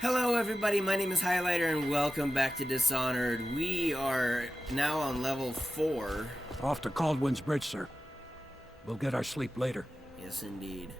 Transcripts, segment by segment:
Hello everybody, my name is Highlighter and welcome back to Dishonored. We are now on level 4. Off to Caldwin's Bridge, sir. We'll get our sleep later. Yes indeed.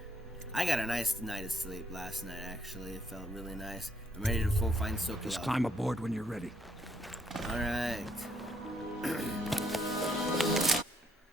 I got a nice night of sleep last night actually, it felt really nice. I'm ready to full find Sokolov. Just climb aboard when you're ready. Alright.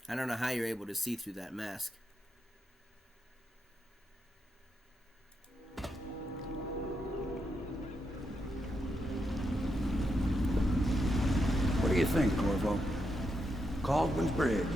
I don't know how you're able to see through that mask. What do you think, Corvo? Caldwin's Bridge.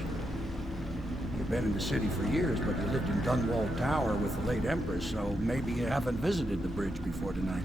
You've been in the city for years, but you lived in Dunwall Tower with the late Empress, so maybe you haven't visited the bridge before tonight.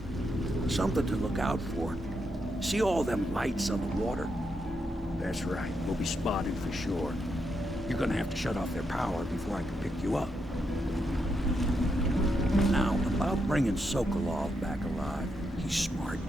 Something to look out for. See all them lights on the water? That's right, we'll be spotted for sure. You're gonna have to shut off their power before I can pick you up. Now, about bringing Sokolov back alive. He's smart.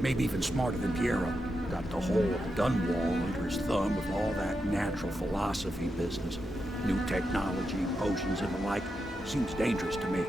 Maybe even smarter than Piero. Got the whole of Dunwall under his thumb with all that natural philosophy business. New technology, potions and the like. Seems dangerous to me.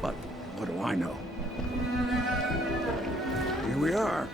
But what do I know? Here we are.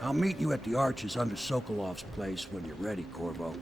I'll meet you at the arches under Sokolov's place when you're ready, Corvo.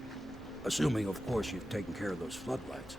Assuming, of course, you've taken care of those floodlights.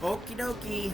Okie dokie.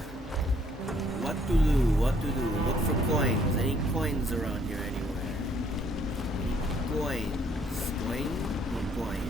What to do? What to do? Look for coins. Any coins around here anywhere? Coins. Coin? No coin.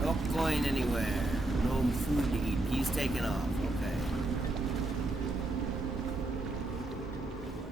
No coin anywhere. No food to eat. He's taken off. Okay.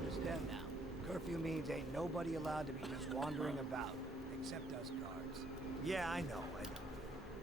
Understand now. Curfew means ain't nobody allowed to be just wandering about, except us guards. Yeah, I know.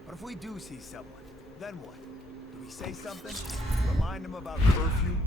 But if we do see someone, then what? Do we say something? Remind them about curfew?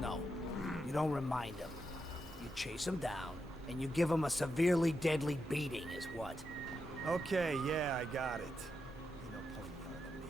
No, you don't remind them. You chase them down, and you give them a severely deadly beating is what? Okay, yeah, I got it. Ain't no point yelling at me.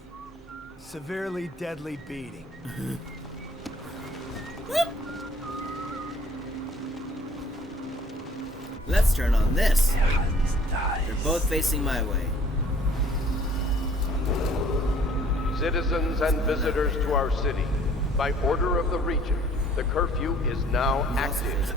Severely deadly beating. Let's turn on this. They're both facing my way. Citizens and visitors to our city, by order of the Regent, the curfew is now active.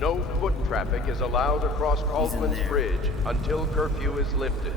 No foot traffic is allowed across Caldwin's Bridge until curfew is lifted.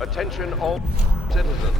Attention all citizens,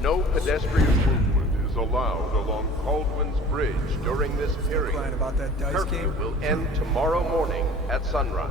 no pedestrian movement is allowed along Caldwin's Bridge during this period. Crying about that dice Curfew game? will end tomorrow morning at sunrise.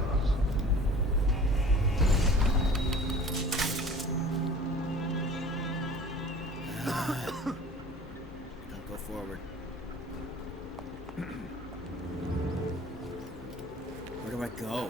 Don't go forward. Where do I go?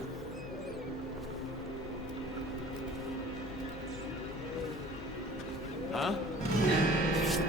Huh?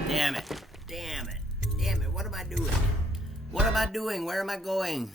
Damn it. Damn it. Damn it. What am I doing? What am I doing? Where am I going?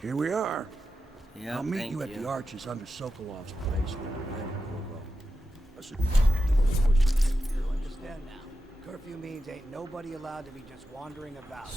Here we are. Yeah, I'll meet you at the arches under Sokolov's place when you're ready, Corvo. You understand now. Curfew means ain't nobody allowed to be just wandering about,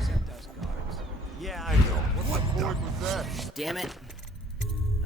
except us guards. Yeah, I know. What board was that? Damn it.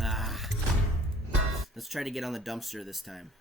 Ah. Let's try to get on the dumpster this time.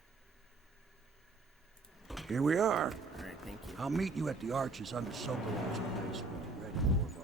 Here we are. Alright, thank you. I'll meet you at the arches under Sokolov's place when you're ready, Corvo.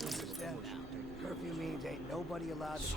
You understand now. Curfew means ain't nobody allowed to be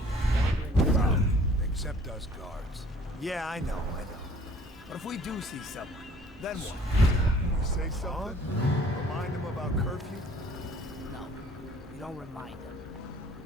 wandering about, except us guards. Yeah, I know. But if we do see someone, then what? We say something? Remind them about curfew? No, you don't remind them.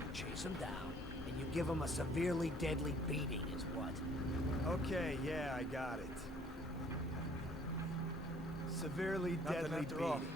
You chase them down, and you give them a severely deadly beating is what? Okay, yeah, I got it. Severely deadly beating.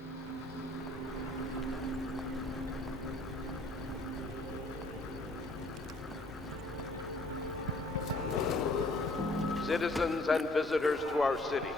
Citizens and visitors to our city,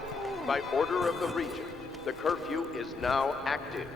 by order of the Regent, the curfew is now active.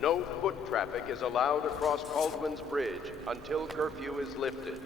No foot traffic is allowed across Caldwin's Bridge until curfew is lifted.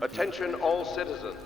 Attention all citizens,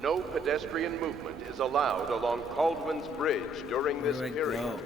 no pedestrian movement is allowed along Caldwin's Bridge during this period.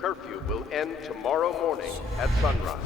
Curfew will end tomorrow morning at sunrise.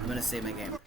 I'm gonna save my game.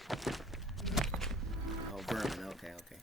Oh, vermin. Okay, okay.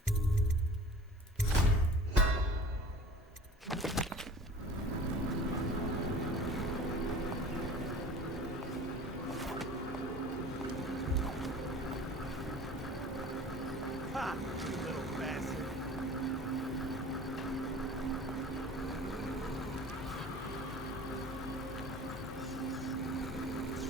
You little bastard.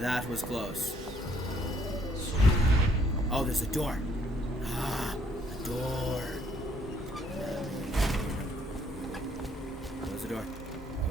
That was close. Oh, there's a door. Ah, a door. Close the door.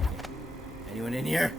Okay. Anyone in here?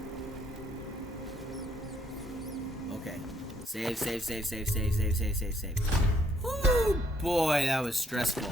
Okay. Save, save, save, save, save, save, save, save, save. Woo! Boy, that was stressful.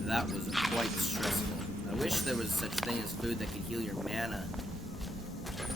That was quite stressful. I wish there was such thing as food that could heal your mana.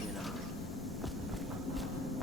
You know.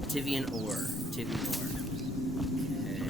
Tivian ore. Tivian ore. Okay.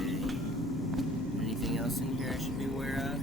Anything else in here I should be aware of?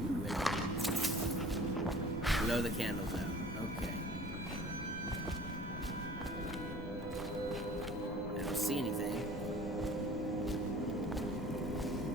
Ooh, wait. Blow the candles out. Okay. I don't see anything.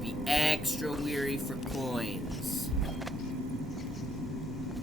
Be extra weary for coins.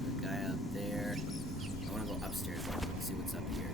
The guy up there. I want to go upstairs and see what's up here.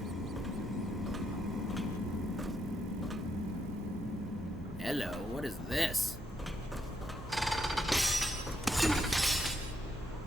Hello, what is this?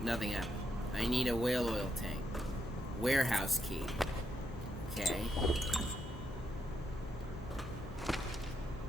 Nothing happened. I need a whale oil tank. Warehouse key. Okay.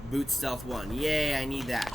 Boot stealth 1. Yay, I need that.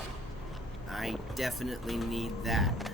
I definitely need that.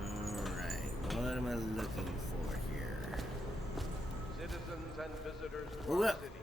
Alright, what am I looking for here? Citizens and visitors to Ooh, our look. city.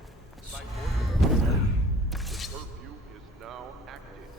By order of the city, the curfew is now active.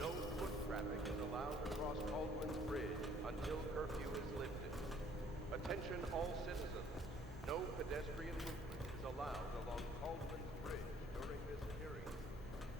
No foot traffic is allowed across Baldwin's Bridge until curfew is lifted. Attention all citizens. No pedestrian movement is allowed along Baldwin's Bridge during this period.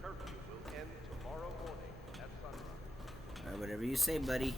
Curfew will end tomorrow morning at sunrise. Alright, whatever you say, buddy.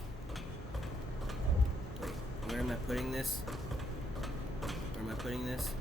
Wait, where am I putting this? Where am I putting this?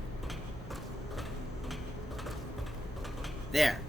There.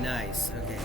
Nice, okay.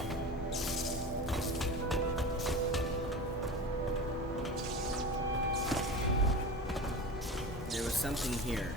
There was something here.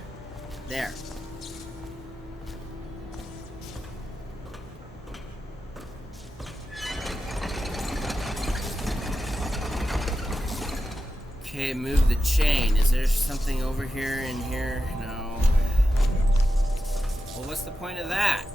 There. Okay, move the chain. Is there something over here in here? No. Well, what's the point of that?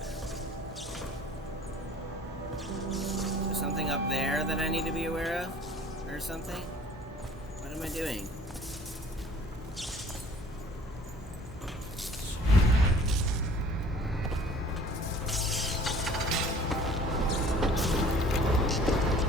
Is there something up there that I need to be aware of? Or something? What am I doing?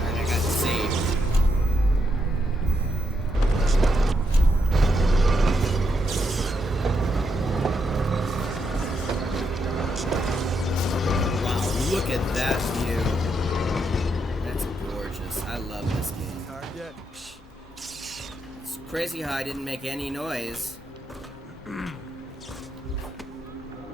Alright, I got saved. Wow, look at that view. That's gorgeous. I love this game. Hard yet? It's crazy how I didn't make any noise.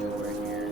Over here.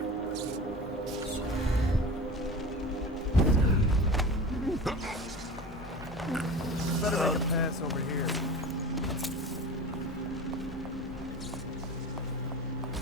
Better make a pass over here.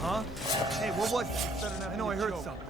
Huh? Hey, what was it? I know I heard something.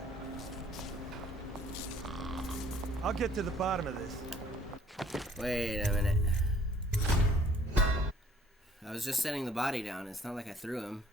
I'll get to the bottom of this. Wait a minute. I was just setting the body down. It's not like I threw him.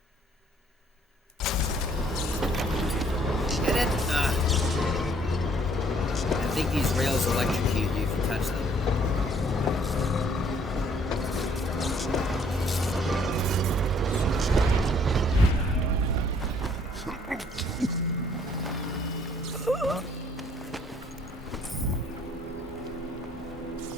Get it? I think these rails electrocute you if you touch them.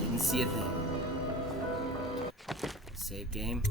Didn't see a thing. Save game.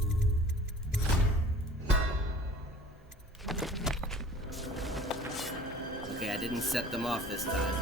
Okay, I didn't set them off this time.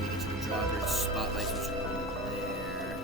Engage drawbridge spotlights, which are over there.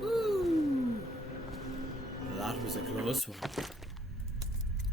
Woo! That was a close one.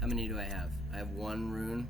How many do I have? I have one rune.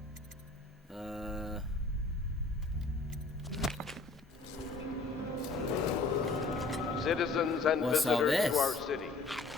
Citizens and What's all visitors this? to our city,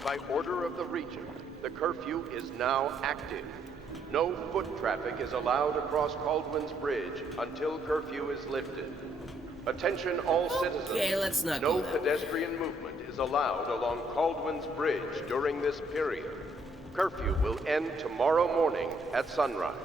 by order of the Regent, the curfew is now active. No foot traffic is allowed across Caldwin's Bridge until curfew is lifted. Attention all citizens. Okay, let's not go No that way. pedestrian movement is allowed along Caldwin's Bridge during this period. Curfew will end tomorrow morning at sunrise.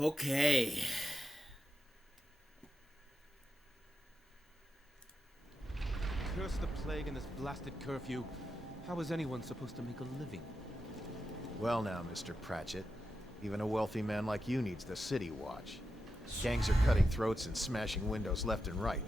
Okay. Curse the plague and this blasted curfew. How is anyone supposed to make a living? Well now, Mr. Pratchett, even a wealthy man like you needs the city watch. Gangs are cutting throats and smashing windows left and right.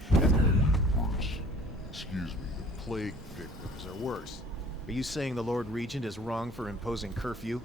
Excuse me, the plague victims Or worse. Are you saying the Lord Regent is wrong for imposing curfew?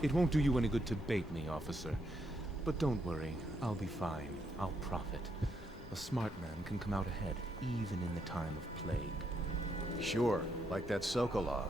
It won't do you any good to bait me, officer. But don't worry, I'll be fine. I'll profit. A smart man can come out ahead, even in the time of plague. Sure, like that Sokolov.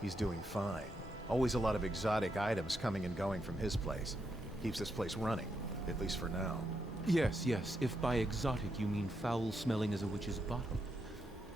He's doing fine. Always a lot of exotic items coming and going from his place. Keeps this place running, at least for now. Yes, yes, if by exotic you mean foul-smelling as a witch's bottom.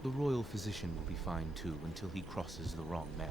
The royal physician will be fine too, until he crosses the wrong man.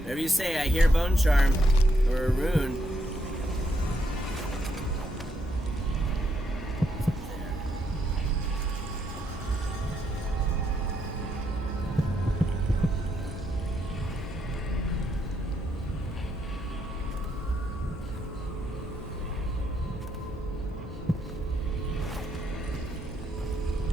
Whatever you say, I hear bone charm. Or a rune.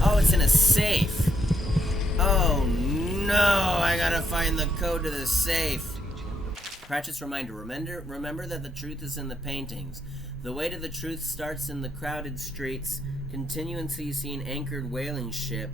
Oh, it's in a safe. Oh no, I gotta find the code to the safe. Pratchett's reminder. Remember that the truth is in the paintings. The way to the truth starts in the crowded streets. Continue until you see an anchored whaling ship.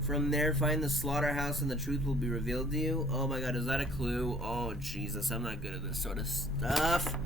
From there, find the slaughterhouse and the truth will be revealed to you. Oh my god, is that a clue? Oh Jesus, I'm not good at this sort of stuff.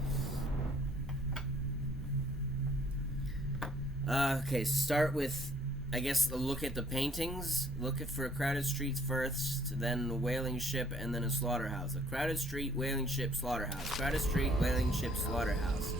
Okay, start with, I guess, look at the paintings. Look for crowded streets first, then the whaling ship, and then a slaughterhouse. A crowded street, whaling ship, slaughterhouse. Crowded street, whaling ship, slaughterhouse.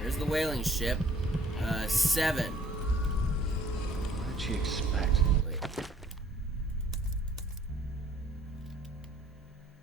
There's the whaling ship. 7. What did she expect? Wait.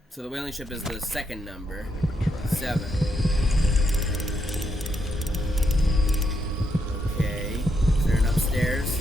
So the whaling ship is the second number. 7. Okay. Is there an upstairs?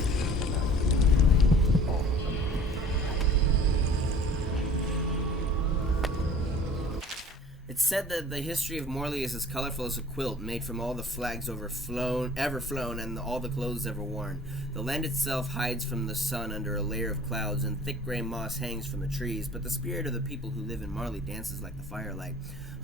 It's said that the history of Morley is as colorful as a quilt made from all the flags ever flown, and all the clothes ever worn. The land itself hides from the sun under a layer of clouds, and thick gray moss hangs from the trees, but the spirit of the people who live in Marley dances like the firelight.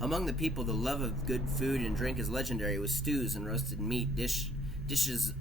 Among the people, the love of good food and drink is legendary, with stews and roasted meat, dishes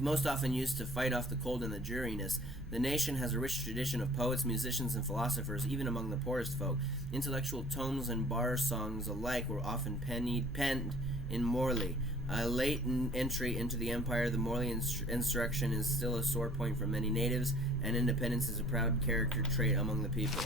most often used to fight off the cold and the dreariness. The nation has a rich tradition of poets, musicians, and philosophers, even among the poorest folk. Intellectual tomes and bar songs alike were often penned in Morley. A late entry into the empire, the Morley insurrection is still a sore point for many natives, and independence is a proud character trait among the people.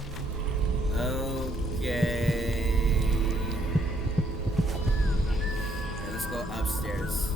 Okay. Let's go upstairs.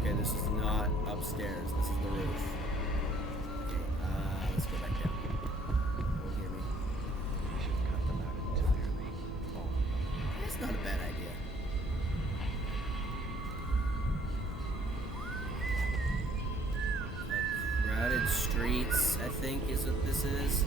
Okay, this is not upstairs. This is the roof. Okay, let's go back down. Don't hear me. We should cut them out entirely. That's not a bad idea. Crowded streets, I think, is what this is.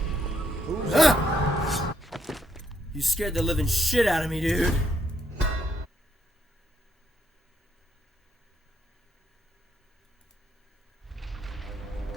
Ah! You scared the living shit out of me, dude.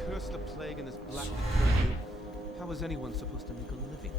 Curse the plague and this blasted curfew. How is anyone supposed to make a living?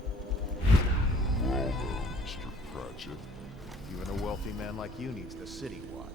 Bravo, Mr. Pratchett. Even a wealthy man like you needs the city watch.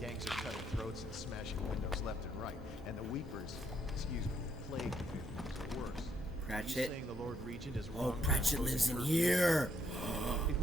Gangs are cutting throats and smashing windows left and right, and the Weepers, excuse me, plague victims are worse. Pratchett. You saying the Lord Regent is Oh, wrong? Pratchett lives in here.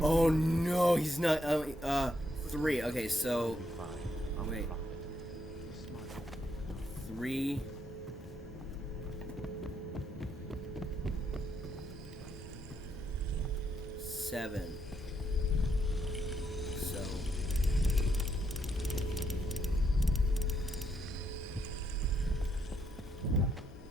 Oh no, he's not. 3. Okay, so wait. 3. Seven. So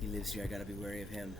he lives here. I gotta be wary of him.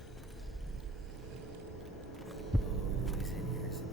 Oh, he's in here, isn't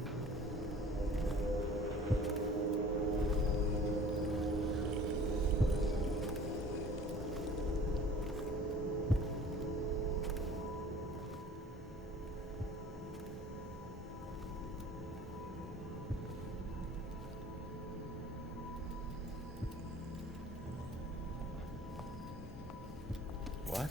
What?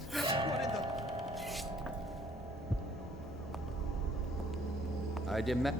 I demand.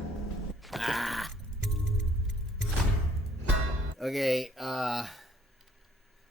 Okay, alright,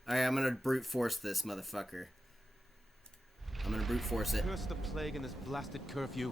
I'm gonna brute force this motherfucker. I'm gonna brute force it. Curse the plague and this blasted curfew.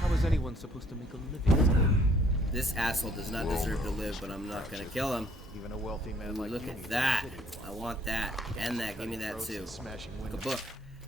How is anyone supposed to make a living? This asshole does not deserve to live, but I'm not gonna kill him. Even a wealthy man Ooh, like look you at needs that. the city watch. I want that. And that. Give me that Throats too. and smashing Like a windows. book.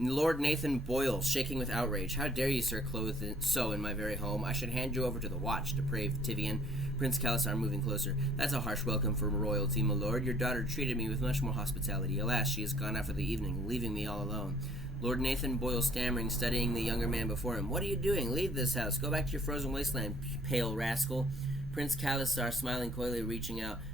Lord Nathan Boyle, shaking with outrage. How dare you, sir, clothe so in my very home? I should hand you over to the watch, depraved Tivian. Prince Kalasar moving closer. That's a harsh welcome for royalty, my lord. Your daughter treated me with much more hospitality. Alas, she has gone out for the evening, leaving me all alone. Lord Nathan Boyle stammering, studying the younger man before him. What are you doing? Leave this house. Go back to your frozen wasteland, pale rascal. Prince Kalasar, smiling coyly, reaching out.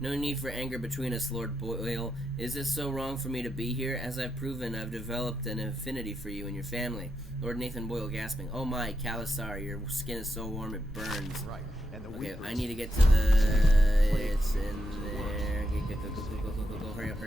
No need for anger between us, Lord Boyle. Is it so wrong for me to be here? As I've proven, I've developed an affinity for you and your family. Lord Nathan Boyle gasping. Oh my, Kalasar, your skin is so warm it burns. Right, and the Okay, Weepers. I need to get to the... It's in there. Go. Hurry up.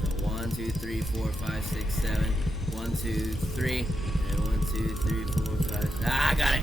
So 1, 2, 3, 4, 5, 6, 7. 1, 2, 3. And 1, 2, 3, 4, 5. Ah, I got it!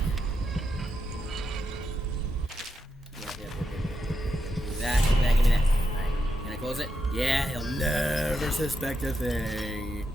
Give me that. Alright. Can I close it? Yeah, he'll never suspect a thing.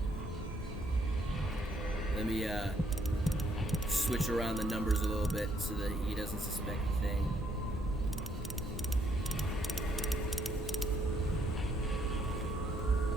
Let me, switch around the numbers a little bit so that he doesn't suspect a thing.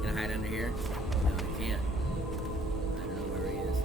Can I hide under here? No, I can't. I don't know where he is.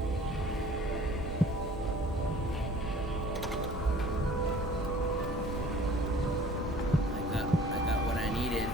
I got what I needed.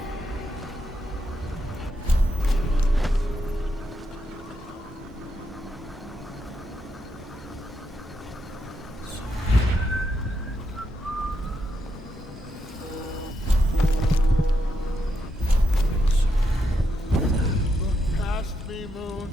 Moon.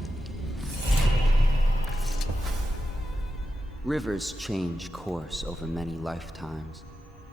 Rivers change course over many lifetimes,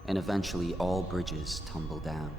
and eventually all bridges tumble down.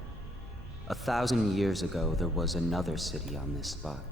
1,000 years ago, there was another city on this spot.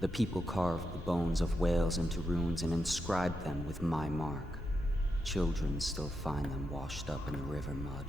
The people carved the bones of whales into runes and inscribed them with my mark. Children still find them washed up in the river mud.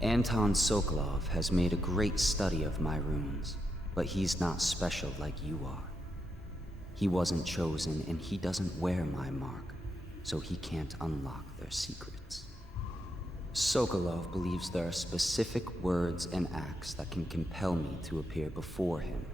Anton Sokolov has made a great study of my runes, but he's not special like you are. He wasn't chosen, and he doesn't wear my mark, so he can't unlock their secrets. Sokolov believes there are specific words and acts that can compel me to appear before him.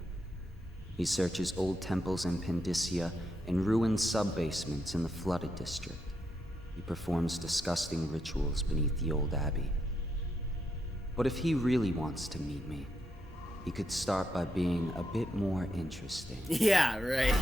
He searches old temples in Pendicia and ruined sub-basements in the flooded district. He performs disgusting rituals beneath the old abbey. But if he really wants to meet me, he could start by being a bit more interesting. Yeah, right.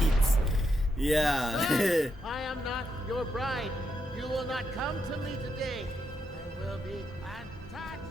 Yeah. I am not your bride. You will not come to me today. I will be untouched.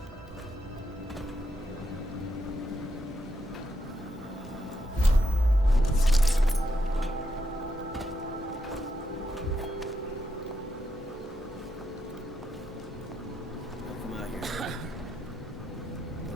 Come out here.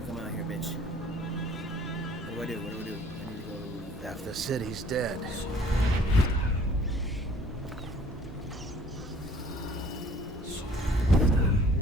Come out here, bitch. What do I do? I need to go Half the city's dead. Well,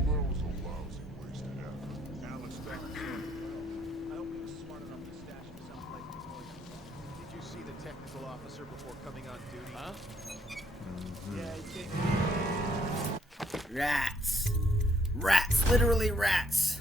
that was a lousy wasted effort. Alex, back to you. I hope he was smart enough to stash him someplace before you. Did you see the technical officer before coming on duty? Huh? Yeah, he did. Rats. Rats. Literally rats.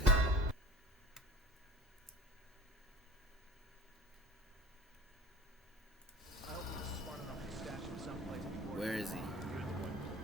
I hope he was smart enough to stash him someplace before Where is he?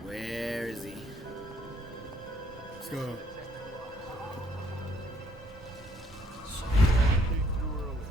Where is he? Let's go. Came through early.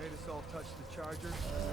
Made us all touch the charger. Okay,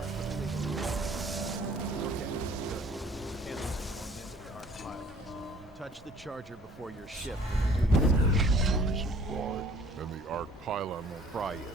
good. Can't lose any more men to the arc pilot. Touch the charger before your ship when the duty is Duty supplied, and the arc pylon won't pry you.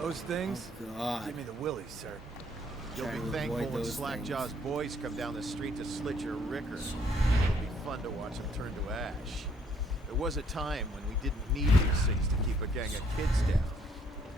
Those things? God. Give me the willies, sir. You'll Trying be to thankful avoid when those Slackjaw's things. boys come down the street to slit your rickers. It'll be fun to watch them turn to ash. There was a time when we didn't need these things to keep a gang of kids down.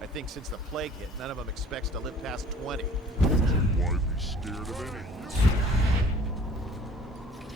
I think since the plague hit, none of them expects to live past 20. So why be scared of anything?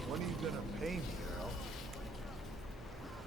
When are you gonna pay me, Earl?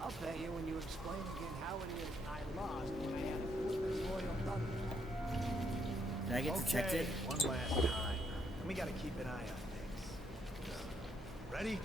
I'll pay you when you explain again how it is I lost when I had a Royal Thunder. Did I get detected? One last time. And we gotta keep an eye on things. Ready?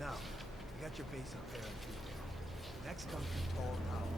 Now, you got your base up there. Next comes the tall towers.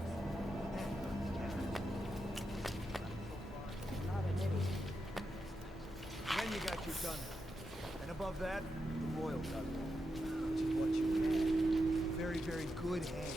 Then comes Canada. Not an idiot. Then you got your thunder. And above that, the Royal Thunder. Which is what you had. Very, very good hand.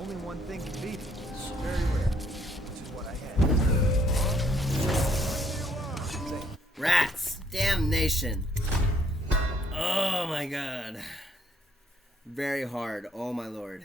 Only one thing can beat it. Very rare. Which is what I had. Rats. Damnation. Oh my god. Very hard. Oh my lord.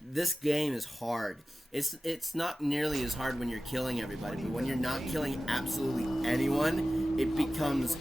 This game is hard. It's not nearly as hard when you're killing everybody, but when you're not killing absolutely anyone, it becomes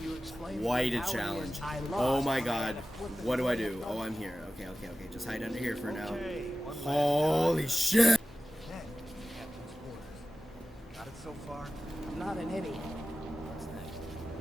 quite a challenge. Oh my god. What do I do? Oh, I'm here. Okay. Just hide under here for now. Holy shit. Then, Captain's orders. Got it so far? I'm not an idiot.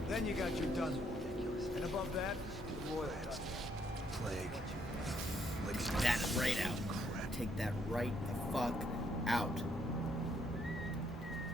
Then you got your done. And above that, the Royal Thunder. Plague. Take that right out. Take that right the fuck out.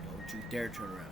Don't you dare turn around.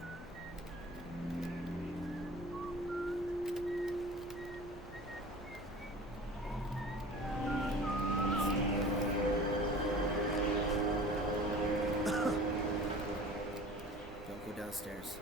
Don't go downstairs.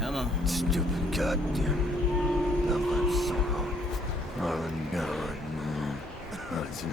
Come on. Stupid goddamn. No, I'm so Marlon God. Nice and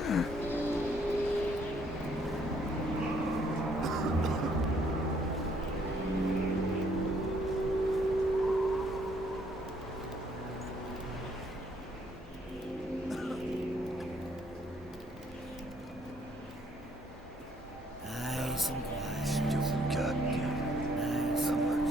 quiet. Stupid goddamn. Nice and quiet.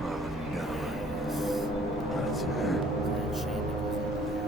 Marlon God. That chain that goes over there.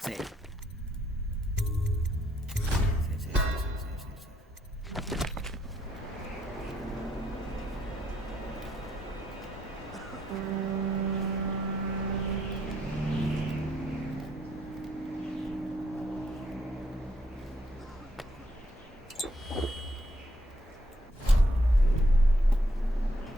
Save. Save.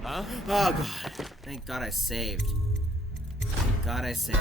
Huh? Oh god. Thank god I saved. Thank god I saved.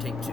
Take two.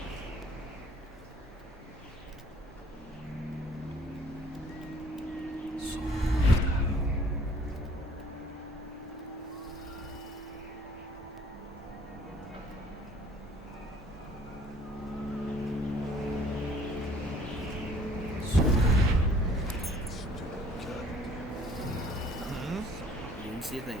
see a thing.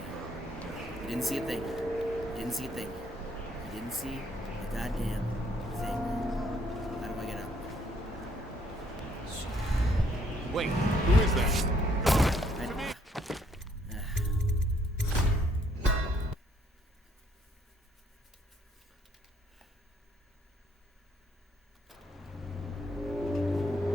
You didn't see a thing. You didn't see a thing. You didn't see a goddamn thing. How do I get out? Wait, who is that?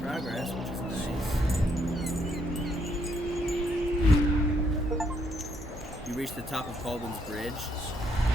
Progress, which is nice. You reach the top of Baldwin's Bridge.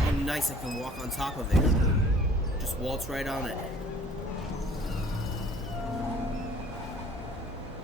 Oh, nice! I can walk on top of it. Just waltz right on it.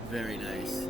Very nice.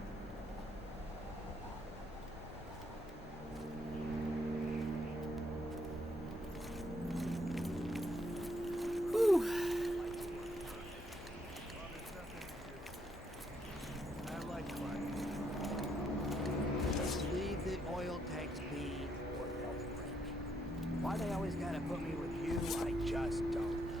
Why they always gotta put me with you, I just don't know.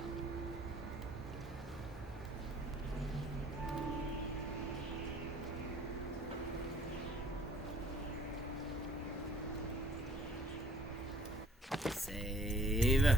Save.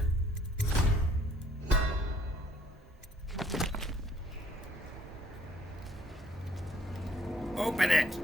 Open it.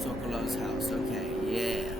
Sokolov's house. Okay, yeah.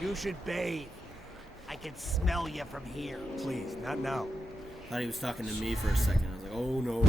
You should bathe. I can smell you from here. Please, not now. Thought he was talking to me for a second. I was like, oh no.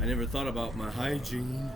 I never thought about my hygiene.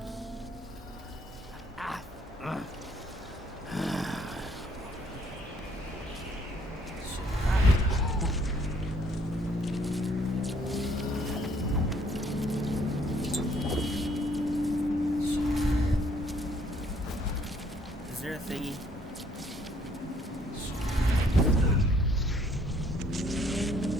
Is there a thingy?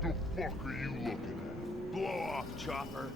What the fuck are you looking at? Blow off, chopper.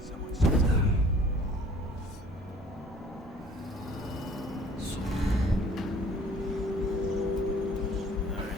Someone's down.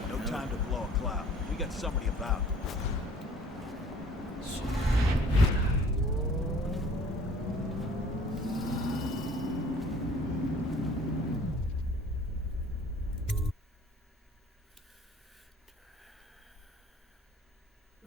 No time to blow a cloud. We got somebody about.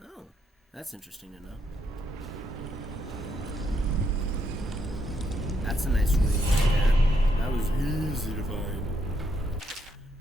Oh, that's interesting to know. That's a nice room right there. That was easy to find.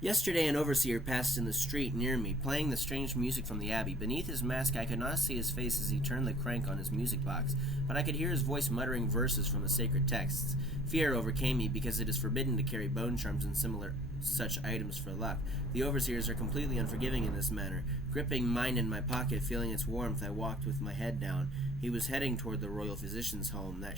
Yesterday, an overseer passed in the street near me, playing the strange music from the abbey. Beneath his mask, I could not see his face as he turned the crank on his music box, but I could hear his voice muttering verses from the sacred texts. Fear overcame me, because it is forbidden to carry bone charms and similar such items for luck. The overseers are completely unforgiving in this manner. Gripping mine in my pocket, feeling its warmth, I walked with my head down. He was heading toward the royal physician's home, that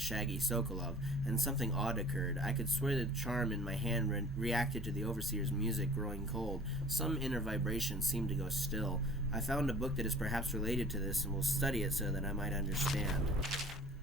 shaggy Sokolov, and something odd occurred. I could swear the charm in my hand reacted to the overseer's music growing cold. Some inner vibration seemed to go still. I found a book that is perhaps related to this and will study it so that I might understand.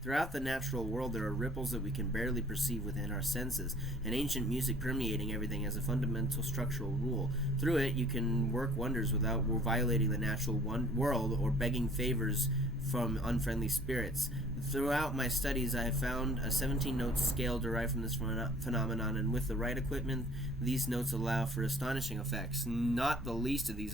Throughout the natural world, there are ripples that we can barely perceive within our senses, and ancient music permeating everything as a fundamental structural rule. Through it, you can work wonders without violating the natural world or begging favors from unfriendly spirits. Throughout my studies, I have found a 17-note scale derived from this phenomenon, and with the right equipment, these notes allow for astonishing effects. Not the least of these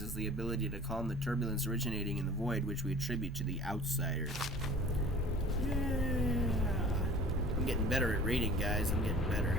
is the ability to calm the turbulence originating in the void, which we attribute to the outsider. Yeah. I'm getting better at reading, guys. I'm getting better.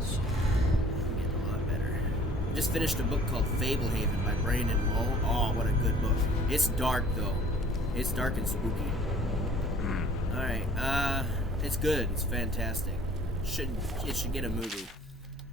I'm getting a lot better. I just finished a book called Fablehaven by Brandon Mull. Oh, what a good book. It's dark, though. It's dark and spooky. Alright, it's good. It's fantastic. It should get a movie.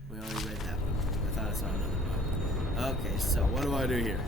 We already read that one. I thought I saw another book. Okay, so what do I do here?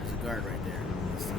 There's a guard right there. Let's see.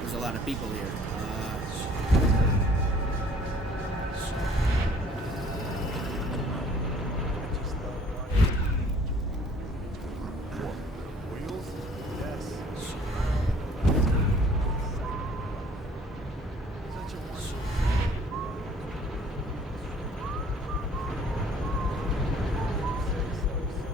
There's a lot of people here.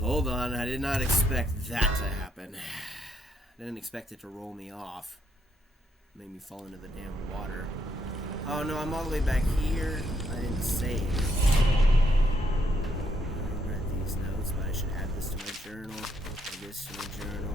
Hold on, I did not expect that to happen. I didn't expect it to roll me off. Made me fall into the damn water. Oh no, I'm all the way back here. I didn't save. I read these notes, but I should add this to my journal. Add this to my journal.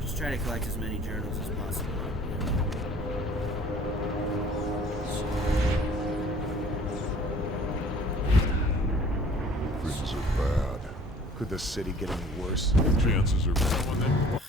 Just try to collect as many journals as possible. Things are bad. Could the city get any worse? Chances are someone that...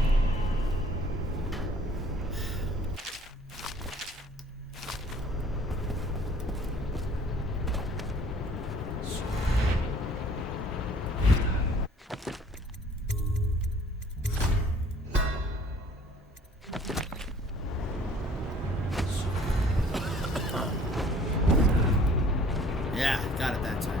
Yeah, got it that time.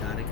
Got it.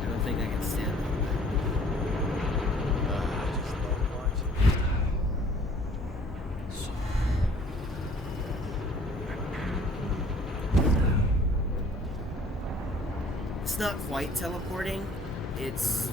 I don't think I can stand on I just love watching. that. It's not quite teleporting. It's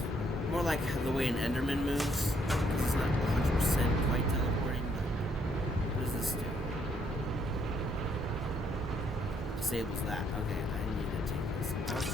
more like the way an Enderman moves. It's not 100% quite teleporting, but what does this do? Disables that. Okay, I need to take this out.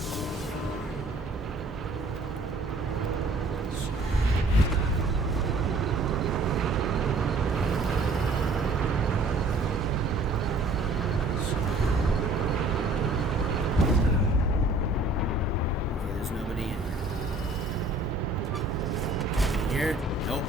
Here? Nope.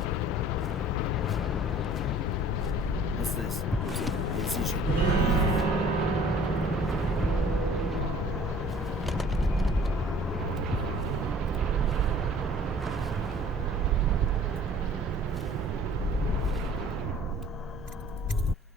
What's this? Incision.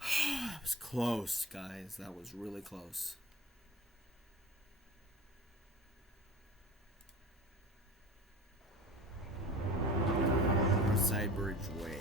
That was close, guys. That was really close. Side Bridge Way.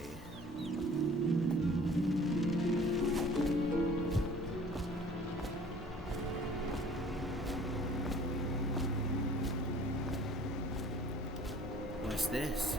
What's this?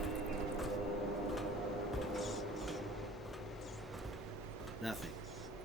Nothing.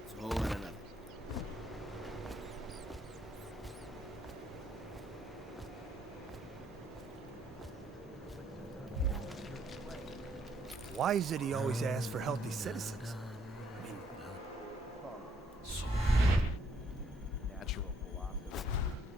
It's a whole lot of nothing. Why is it he always asks for healthy citizens? Natural philosophy.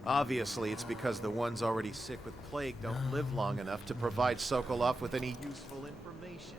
Obviously, it's because the ones already sick with plague don't live long enough to provide Sokolov with any useful information.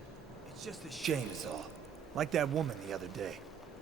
It's just a shame is all. Like that woman the other day.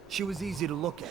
She was easy to look at.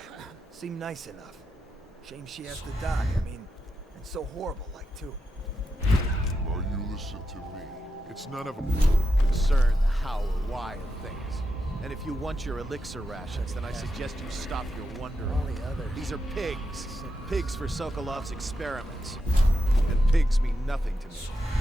Seemed nice enough. Shame she has to die. I mean, and so horrible like too. Now you listen to me. It's none of Concern the how or why of things. And if you want your elixir rations, then I suggest you stop your wondering. These are pigs. Pigs for Sokolov's experiments. And pigs mean nothing to me.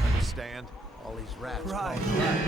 Understand? All these rats. Right. I mean,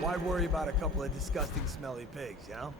why worry about a couple of disgusting, smelly pigs, you know?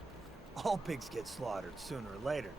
All pigs get slaughtered sooner or later.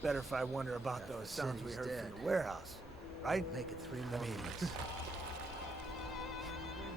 Better if I wonder about those sounds we heard from the warehouse, right? Make it 3 more minutes.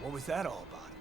What was that all about?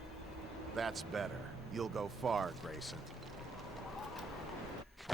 That's better. You'll go far, Grayson.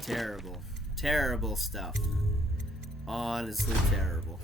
Terrible. Terrible stuff. Honestly terrible.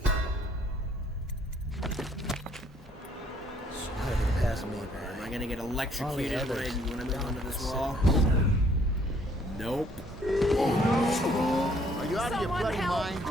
How did it pass me Am by? I gonna get electrocuted when I move onto this wall? Nope. Are you out of your bloody mind?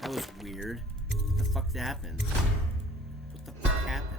That was weird. What the fuck happened? What the fuck happened?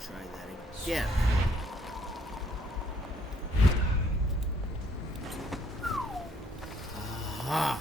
Try that again. Aha!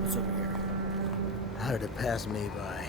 What's over here? How did it pass me by?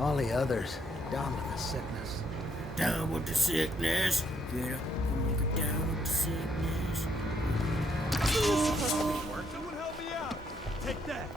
All the others, down with the sickness. Down with the sickness. Get up and get down with the sickness. Someone help me out! Take that!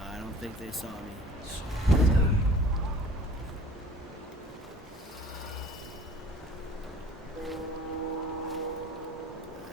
I don't think they saw me.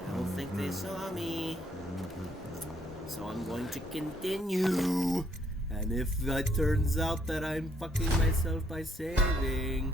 I don't think they saw me. So I'm going to continue. And if it turns out that I'm fucking myself by saving,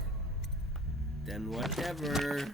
then whatever.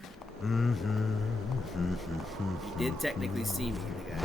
He did technically see me, the guy.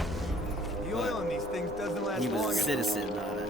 The oil in these things doesn't last He long. was a citizen, not a...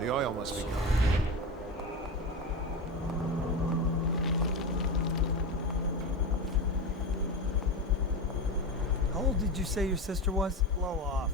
The oil must be gone. How old did you say your sister was? Blow off.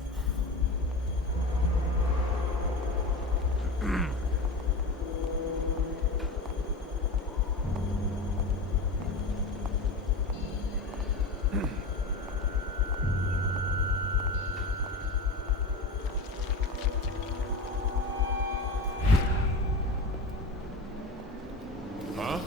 Huh?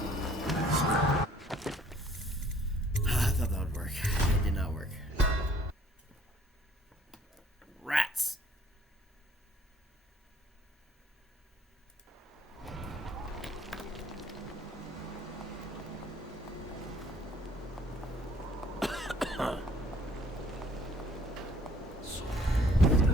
I thought that would work. It did not work. Rats!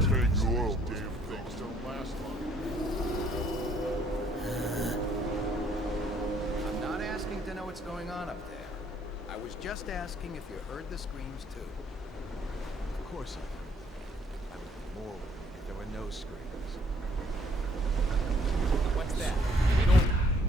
Take the oil. Damn things don't last long. I'm not asking to know what's going on up there. I was just asking if you heard the screams too. Of course I would be more worried if there were no screams. What's that?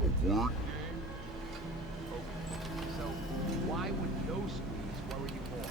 A word? So, why would no screams worry you more?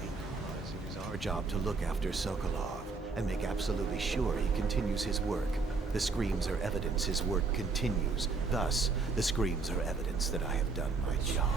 Because it is our job to look after Sokolov and make absolutely sure he continues his work. The screams are evidence his work continues. Thus, the screams are evidence that I have done my job.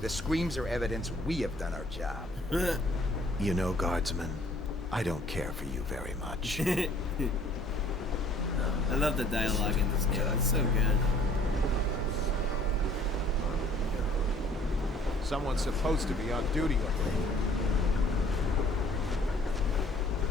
The screams are evidence we have done our job. You know, Guardsman, I don't care for you very much. I love the dialogue in this game. It's so good. Someone's supposed to be on duty over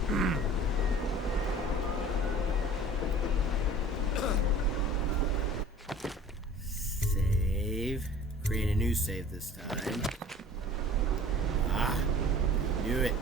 here. Save. Create a new save this time. Ah, knew it.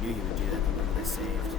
Knew he would do that the moment I saved.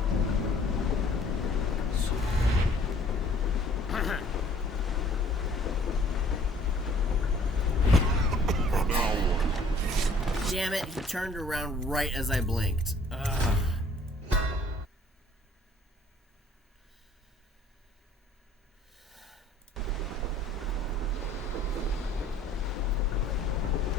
Damn it, he turned around right as I blinked. Ugh.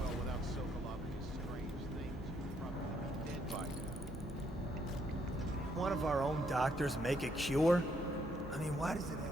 Well, without Sokolov and his strange things, you'd probably be dead by now. One of our own doctors make a cure? I mean, why does it have to be?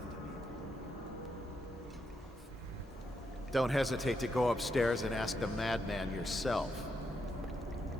Don't hesitate to go upstairs and ask the madman yourself.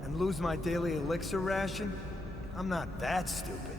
And lose my daily elixir ration? I'm not that stupid.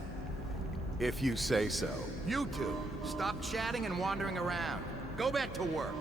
If you say so. You two, stop chatting and wandering around. Go back to work.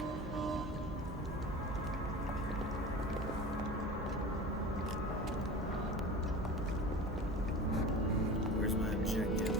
Where's my objective?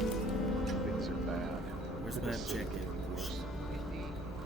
Things are bad. Where's my objective?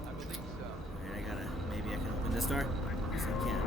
I believe so. Alright, I gotta. Maybe I can open this door? Yes, I can.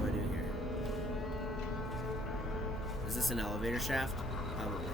What do I do here? Is this an elevator shaft? Probably.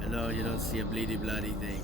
Hello, you don't see a bleedy bloody thing.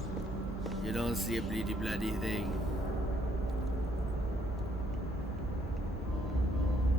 You don't see a bleedy bloody thing.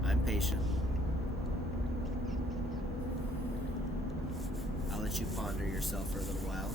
I'm patient. I'll let you ponder yourself for a little while.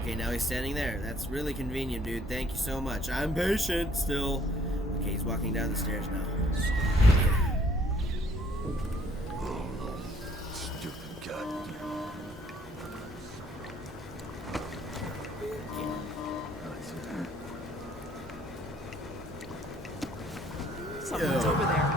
Okay, now he's standing there. That's really convenient, dude. Thank you so much. I'm patient still. Okay, he's walking down the stairs now. Stupid god. Someone's over there.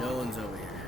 No one's over here.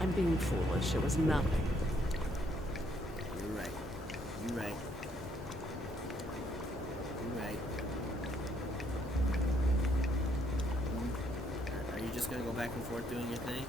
I'm being foolish. It was nothing. You're right. You're right. You're right. Are you just gonna go back and forth doing your thing?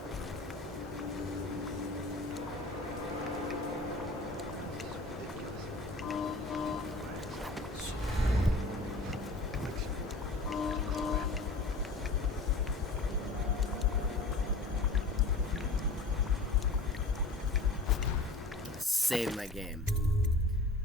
Save my game.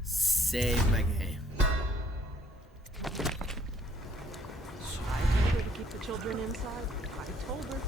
Save my game. I told her to keep the children inside. I told her.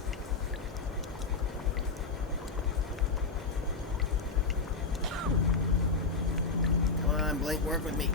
Come on, Blake, work with me.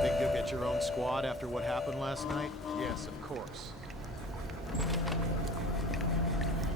Think you'll get your own squad after what happened last night? Yes, of course.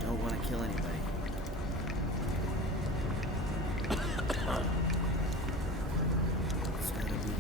Don't want to kill anybody. It's gotta be.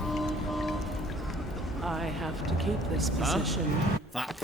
I have to keep this position. Fuck.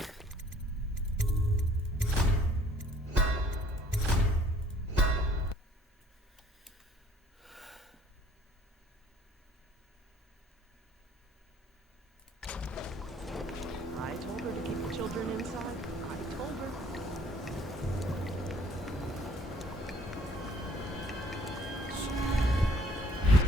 children inside? I told her.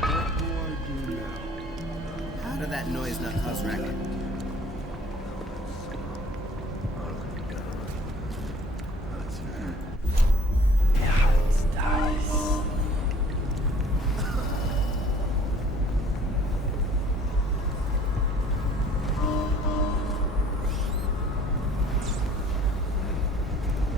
What do I do now? How did that noise not cause racket?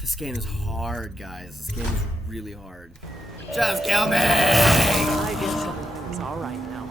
This game is hard, guys. This game is really hard. Just kill me! I guess everything's alright now.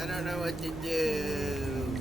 I don't know what to do.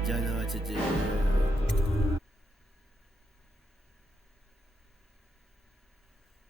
I don't know what to do.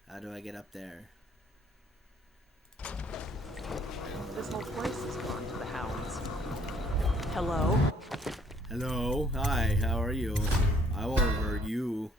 How do I get up there? This whole place has gone to the hounds. Hello? Hello? Hi, how are you? I won't hurt you.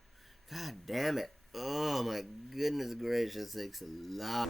God damn it. Oh my goodness gracious, it takes a lot.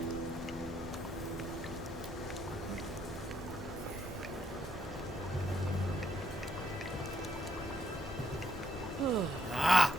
Ah!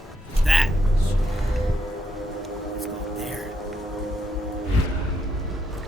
That! Let's go there.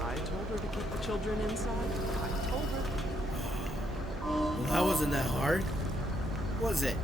I told her to keep the children inside. I told her. Well, that wasn't that hard. Was it?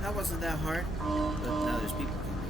That wasn't that hard. But now there's people coming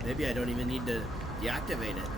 in. Maybe I don't even need to deactivate it.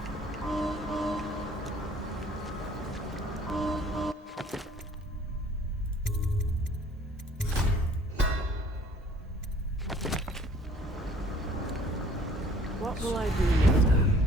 What will I do next time?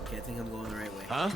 Okay, I think I'm going the right way. Huh?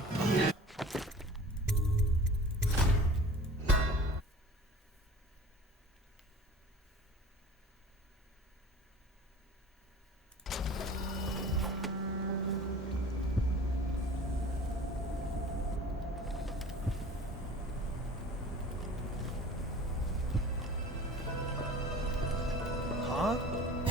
Huh?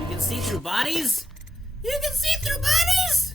You can see through bodies? You can see through bodies?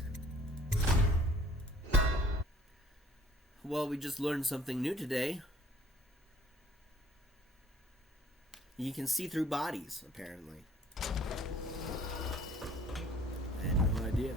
Well, we just learned something new today. You can see through bodies, apparently. I had no idea.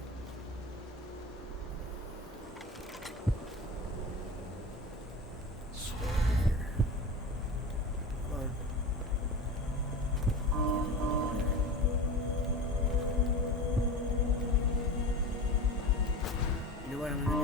You know what I'm gonna do?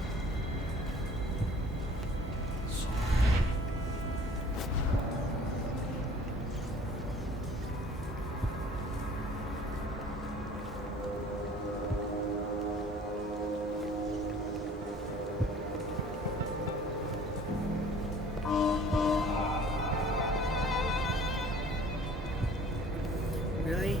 Really?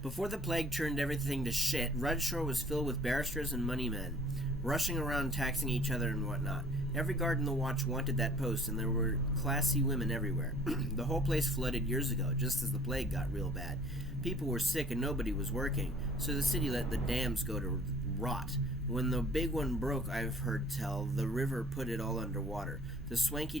Before the plague turned everything to shit, Rudshore was filled with barristers and money men, rushing around taxing each other and whatnot. Every guard in the watch wanted that post, and there were classy women everywhere. The whole place flooded years ago, just as the plague got real bad. People were sick and nobody was working, so the city let the dams go to rot. When the big one broke, I've heard tell, the river put it all underwater. The swanky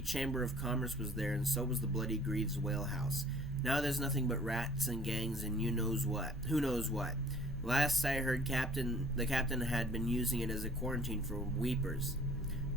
Chamber of Commerce was there, and so was the Bloody Greaves whale house. Now there's nothing but rats and gangs and who knows what. Last I heard, the captain had been using it as a quarantine for weepers.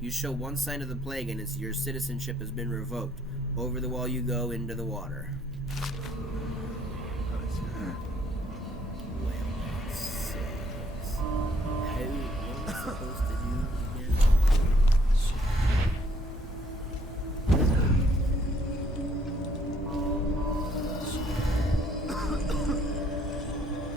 You show one sign of the plague and your citizenship has been revoked. Over the wall you go, into the water. Supposed to do again?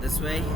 This way? I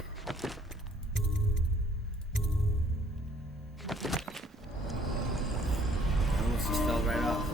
almost just fell right off.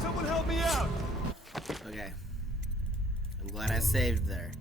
Someone help me out! Okay. I'm glad I saved there.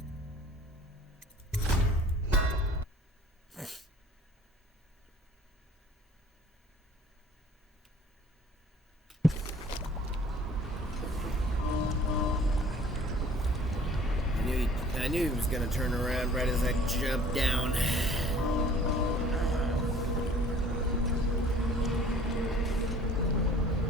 I knew he was gonna turn around right as I jumped down.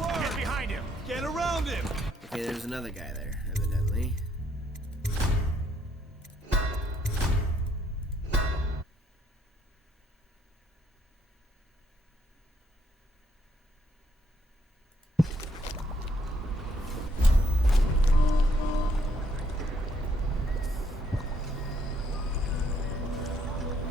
Get behind him! Get around him! Okay, there's another guy there, evidently.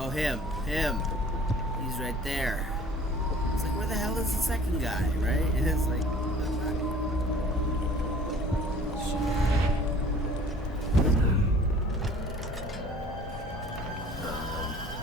Oh, him. He's right there. It's like, where the hell is the second guy, right? And it's like,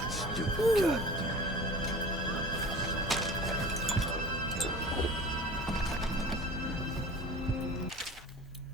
Stupid god.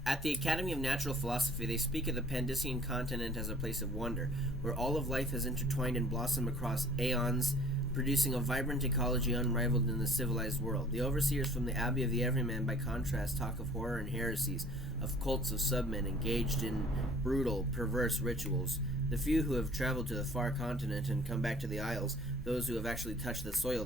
At the Academy of Natural Philosophy, they speak of the Pandician continent as a place of wonder, where all of life has intertwined and blossomed across aeons, producing a vibrant ecology unrivaled in the civilized world. The overseers from the Abbey of the Everyman, by contrast, talk of horror and heresies, of cults of submen engaged in brutal, perverse rituals. The few who have traveled to the far continent and come back to the Isles, those who have actually touched the soil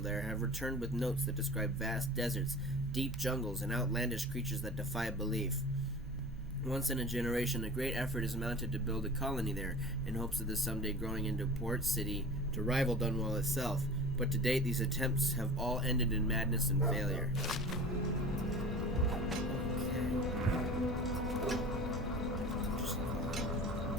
there, have returned with notes that describe vast deserts, deep jungles, and outlandish creatures that defy belief. Once in a generation, a great effort is mounted to build a colony there, in hopes of this someday growing into a port city to rival Dunwall itself. But to date, these attempts have all ended in madness and failure.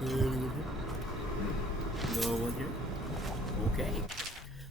Anyone here? No one here? Okay.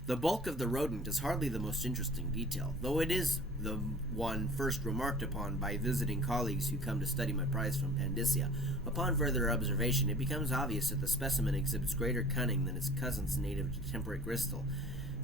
The bulk of the rodent is hardly the most interesting detail, though it is the one first remarked upon by visiting colleagues who come to study my prize from Pandicia. Upon further observation, it becomes obvious that the specimen exhibits greater cunning than its cousins native to temperate Bristol.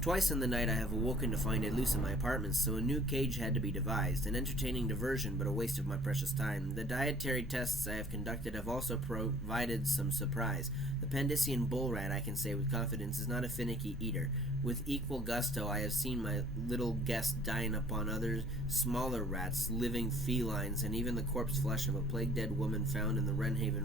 Twice in the night I have awoken to find it loose in my apartments, so a new cage had to be devised, an entertaining diversion but a waste of my precious time. The dietary tests I have conducted have also provided some surprise. The Pandician bull rat, I can say with confidence, is not a finicky eater. With equal gusto I have seen my little guest dine upon other smaller rats, living felines, and even the corpse flesh of a plague-dead woman found in the Wrenhaven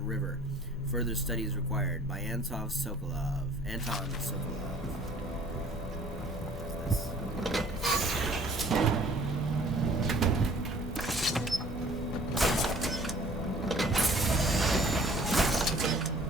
River. Further study is required. By Anton Sokolov.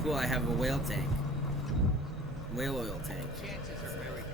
Cool, I have a whale tank. Whale oil tank. Chances are very good.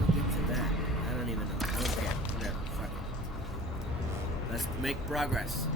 We'll get to that. I don't even know. I don't care. Whatever. Fuck it. Let's make progress.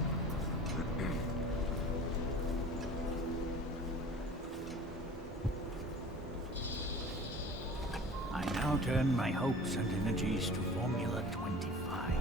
I now turn my hopes and energies to Formula 25,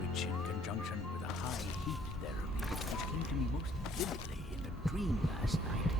which in conjunction with a high heat therapy, which came to me most vividly in a dream last night,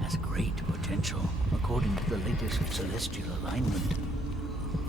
has great potential according to the latest celestial alignment.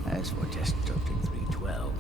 As for test subject 312,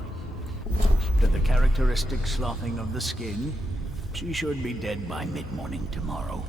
to the characteristic sloughing of the skin, she should be dead by mid-morning tomorrow.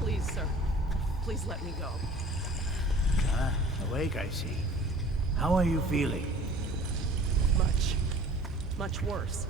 Please, sir. Please let me go. Ah, awake, I see. How are you feeling? Much worse.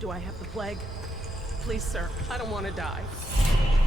Do I have the plague? Please, sir. I don't want to die.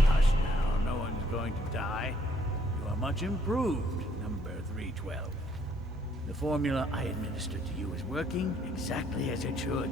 Hush now, no one's going to die. You are much improved, number 312. The formula I administered to you is working exactly as it should.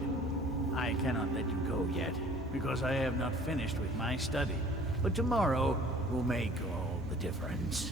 I cannot let you go yet, because I have not finished with my study. But tomorrow will make all the difference.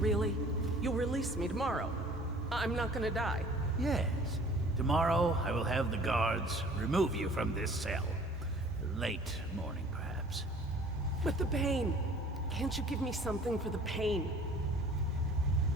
Really? You'll release me tomorrow? I'm not gonna die. Yes. Tomorrow I will have the guards remove you from this cell. Late morning, perhaps. But the pain. Can't you give me something for the pain?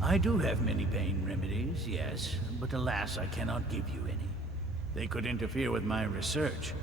I do have many pain remedies, yes, but alas, I cannot give you any. They could interfere with my research.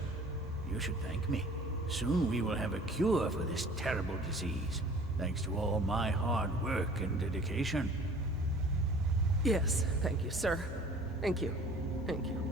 You should thank me. Soon we will have a cure for this terrible disease, thanks to all my hard work and dedication. Yes, thank you, sir. Thank you. Thank you.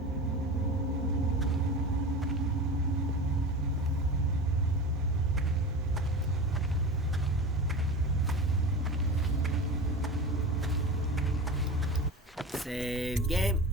Save game.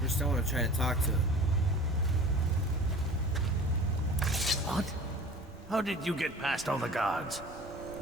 First, I want to try to talk to him. What? How did you get past all the guards?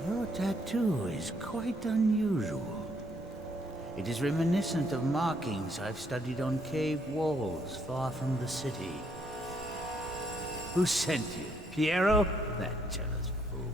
Your tattoo is quite unusual. It is reminiscent of markings I've studied on cave walls far from the city. Who sent you? Piero? That jealous fool.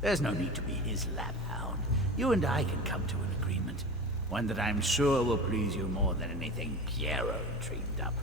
There's no need to be his laphound. You and I can come to an agreement. One that I'm sure will please you more than anything Piero dreamed up.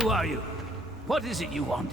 Who are you? What is it you want?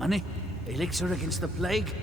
Money? Elixir against the plague?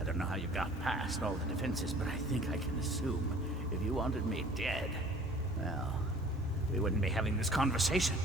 I don't know how you got past all the defenses, but I think I can assume if you wanted me dead, well, we wouldn't be having this conversation.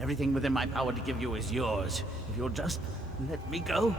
Everything within my power to give you is yours. If you'll just let me go.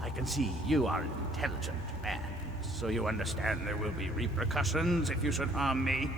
I can see you are an intelligent man, so you understand there will be repercussions if you should harm me.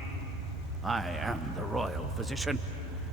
I am the royal physician,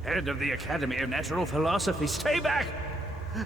head of the Academy of Natural Philosophy. Stay back!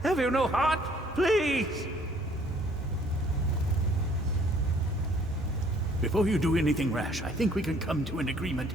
Have you no heart? Please! Before you do anything rash, I think we can come to an agreement.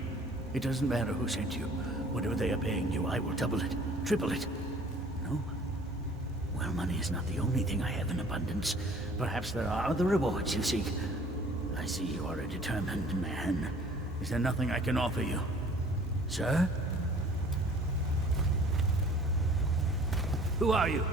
It doesn't matter who sent you. Whatever they are paying you, I will double it, triple it. No? Well, money is not the only thing I have in abundance. Perhaps there are other rewards you seek. I see you are a determined man. Is there nothing I can offer you? Sir? Who are you?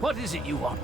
What is it you want?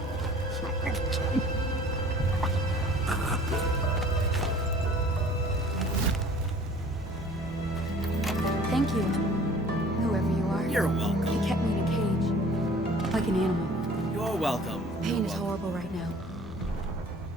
Thank you, whoever you are. You're welcome. You kept me in a cage, like an animal. You're welcome. Pain is horrible right now.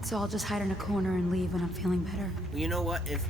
So I'll just hide in a corner and leave when I'm feeling better. Well, you know what? If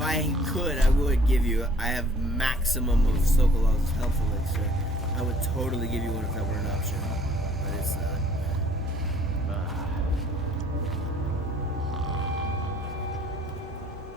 I could, I would give you. I have maximum of Sokolov's health elixir. I would totally give you one if that were an option, but it's not.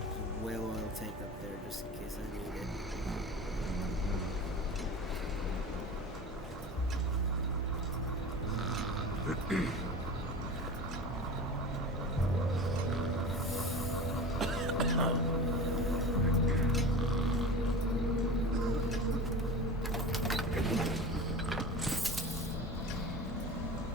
There's a whale oil tank up there, just in case I need it.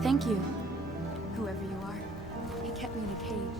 Thank you, whoever you are. He kept me in a cage,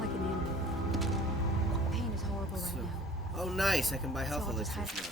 like an animal. Pain is horrible right now. Oh, nice! I can buy health So I'll just elixirs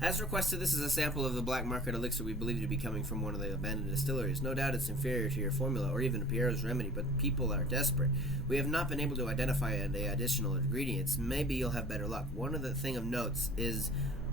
now. As requested, this is a sample of the black market elixir we believe to be coming from one of the abandoned distilleries. No doubt it's inferior to your formula or even Pierre's remedy, but people are desperate. We have not been able to identify the additional ingredients. Maybe you'll have better luck. One of the thing of notes is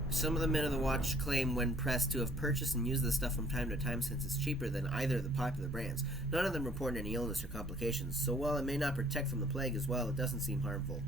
some of the men of the watch claim when pressed to have purchased and used this stuff from time to time since it's cheaper than either of the popular brands. None of them report any illness or complications, so while it may not protect from the plague as well, it doesn't seem harmful.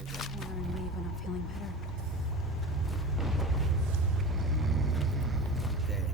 Okay. Corner and leave when I'm feeling better. Okay.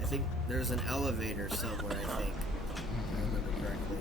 I think there's an elevator somewhere, I think. If I remember correctly.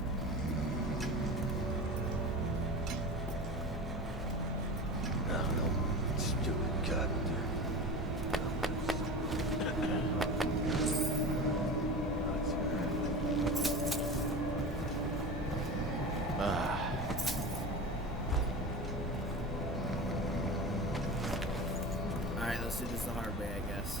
Alright, let's do this the hard way, I guess.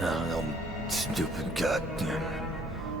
Oh, stupid goddamn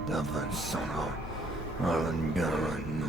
dumb son of Marlon Gunn.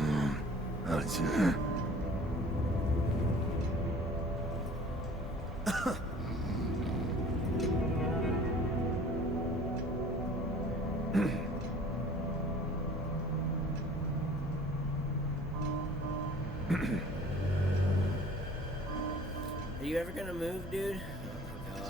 Are you ever gonna move, dude? Oh my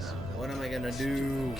god. What am I gonna do?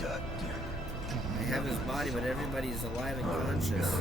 I have his body, but everybody's alive and conscious.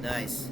Nice.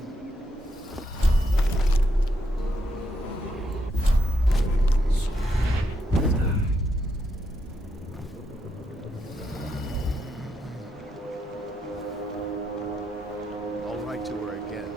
I'll write to her again.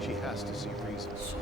She has to see reasons.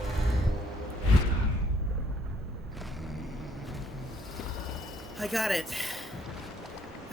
I got it.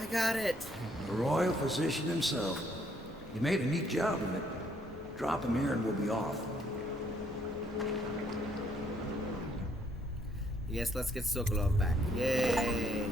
I got it. The royal physician himself. You made a neat job of it. Drop him here and we'll be off. Yes, let's get Sokolov back. Yay!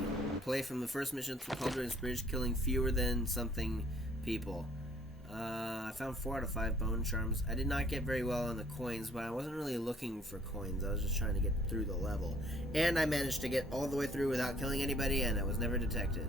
Play from the first mission to Cauldron's Bridge, killing fewer than something people. I found 4 out of 5 bone charms. I did not get very well on the coins, but I wasn't really looking for coins. I was just trying to get through the level. And I managed to get all the way through without killing anybody, and I was never detected.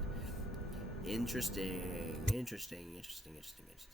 Interesting. Interesting, interesting, interesting, interesting.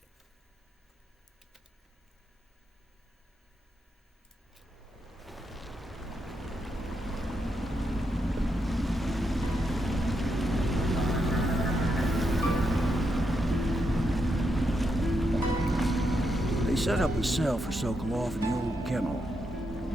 They set up a cell for Sokolov in the old kennel.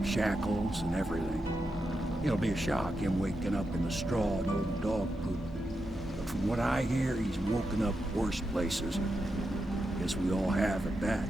Shackles and everything. It'll be a shock, him waking up in the straw and old dog poop. But from what I hear, he's woken up worse places. Guess we all have at that.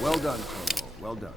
Well done, Colonel. Well done.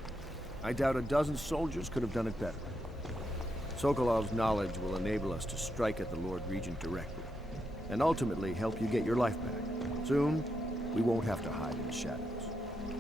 I doubt a dozen soldiers could have done it better. Sokolov's knowledge will enable us to strike at the Lord Regent directly, and ultimately help you get your life back. Soon, we won't have to hide in the shadows.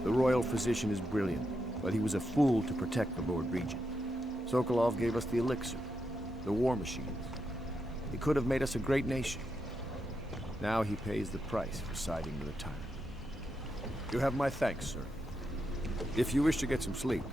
The royal physician is brilliant, but he was a fool to protect the Lord Regent. Sokolov gave us the elixir, the war machines. He could have made us a great nation. Now he pays the price for siding with a tyrant. You have my thanks, sir. If you wish to get some sleep,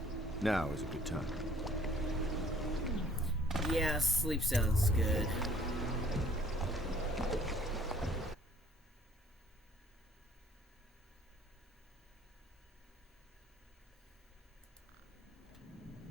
now is a good time. Yeah, sleep sounds good.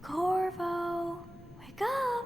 Corvo, wake up!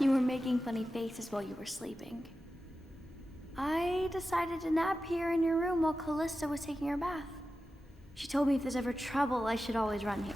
You were making funny faces while you were sleeping. I decided to nap here in your room while Callista was taking her bath. She told me if there's ever trouble, I should always run here.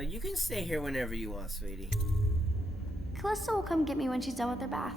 You can stay here whenever you want, sweetie. Callista will come get me when she's done with her bath.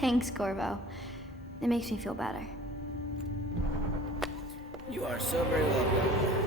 Thanks, Corvo. It makes me feel better. You are so very welcome.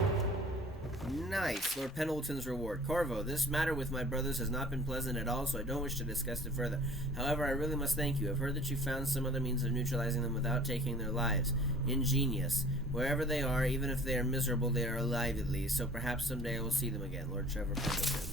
Nice. Lord Pendleton's reward. Corvo, this matter with my brothers has not been pleasant at all, so I don't wish to discuss it further. However, I really must thank you. I've heard that you found some other means of neutralizing them without taking their lives. Ingenious. Wherever they are, even if they are miserable, they are alive at least, so perhaps someday I will see them again. Lord Trevor Pendleton.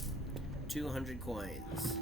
200 coins.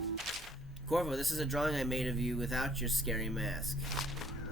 Corvo, this is a drawing I made of you without your scary mask.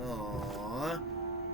Aww.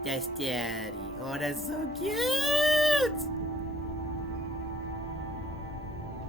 That's Daddy. Oh, that's so cute!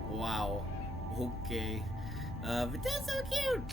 Wow. Okay. But that's so cute!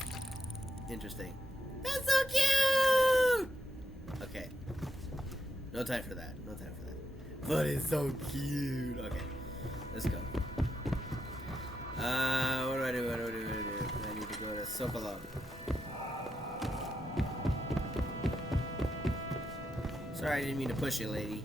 Interesting. That's so cute! Okay. No time for that. No time for that. But it's so cute. Okay. Let's go. What do I do? What do I do? What do I do? I need to go to Sokolov. Sorry, I didn't mean to push you, lady.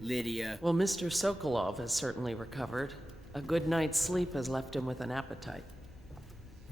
Lydia. Well, Mr. Sokolov has certainly recovered. A good night's sleep has left him with an appetite.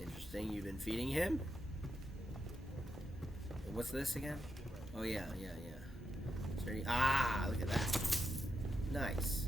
Interesting. You've been feeding him? What's this again? Oh, yeah. Ah, look at that. Nice.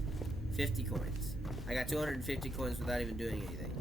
50 coins. I got 250 coins without even doing anything.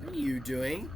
What are you doing?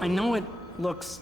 I know it looks...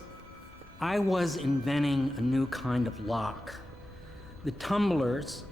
I was inventing a new kind of lock. The tumblers,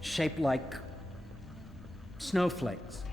shaped like snowflakes.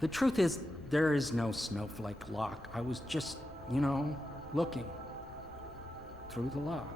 The truth is, there is no snowflake lock. I was just, you know, looking through the lock.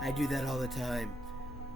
I do that all the time.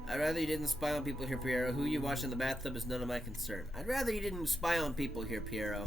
I'd rather you didn't spy on people here, Piero. Who you watch in the bathtub is none of my concern. I'd rather you didn't spy on people here, Piero.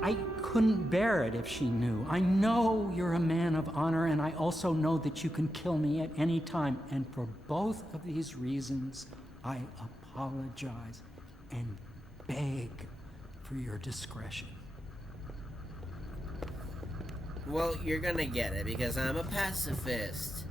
I couldn't bear it if she knew. I know you're a man of honor, and I also know that you can kill me at any time. And for both of these reasons, I apologize and beg for your discretion. Well, you're gonna get it, because I'm a pacifist.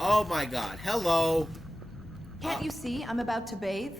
Oh my god, hello! Can't you see I'm about to bathe?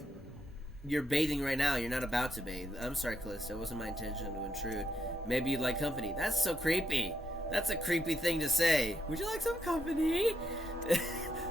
You're bathing right now, you're not about to bathe. I'm sorry, Callista, it wasn't my intention to intrude. Maybe you'd like company. That's so creepy! That's a creepy thing to say. Would you like some company?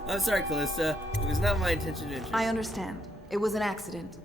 I'm sorry, Callista. It was not my intention to intrude. I understand. It was an accident.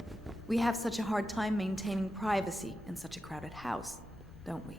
We have such a hard time maintaining privacy in such a crowded house, don't we?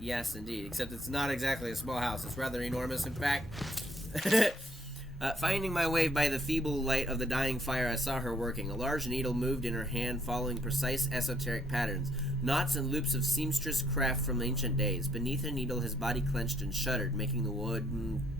Yes, indeed. Except it's not exactly a small house. It's rather enormous, in fact. Finding my way by the feeble light of the dying fire, I saw her working. A large needle moved in her hand, following precise esoteric patterns. Knots and loops of seamstress craft from ancient days. Beneath her needle, his body clenched and shuddered,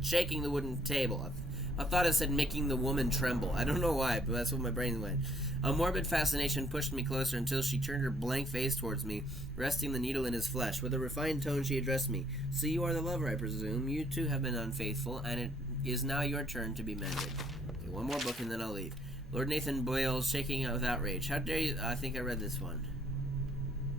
shaking the wooden table. I thought it said making the woman tremble. I don't know why, but that's what my brain went. A morbid fascination pushed me closer until she turned her blank face towards me, resting the needle in his flesh. With a refined tone, she addressed me. So you are the lover, I presume. You too have been unfaithful, and it is now your turn to be mended. Okay, one more book and then I'll leave. Lord Nathan Boyle, shaking out with outrage. How dare you? I think I read this one.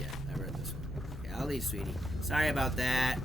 Yeah, I read this one. Okay, I'll leave, sweetie. Sorry about that.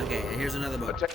Okay, and here's another book.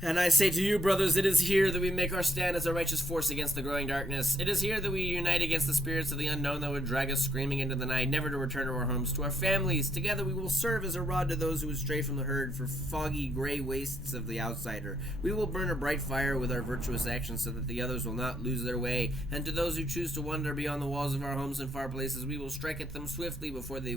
And I say to you, brothers, it is here that we make our stand as a righteous force against the growing darkness. It is here that we unite against the spirits of the unknown that would drag us screaming into the night, never to return to our homes, to our families. Together we will serve as a rod to those who would stray from the herd for foggy, gray wastes of the outsider. We will burn a bright fire with our virtuous actions so that the others will not lose their way. And to those who choose to wander beyond the walls of our homes and far places, we will strike at them swiftly before they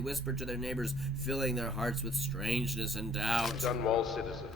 whisper to their neighbors, filling their hearts with strangeness and doubt. Dunwall citizens,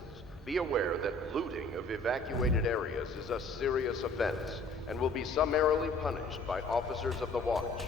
Be aware that looting of evacuated areas is a serious offense and will be summarily punished by officers of the Watch.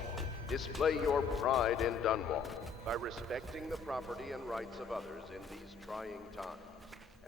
Display your pride in Dunwall by respecting the property and rights of others in these trying times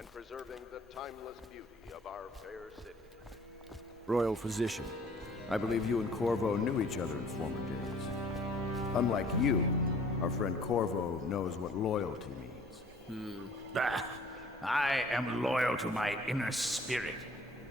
and preserving the timeless beauty of our fair city. Royal Physician, I believe you and Corvo knew each other in former days. Unlike you, our friend Corvo knows what loyalty means. Bah! I am loyal to my inner spirit.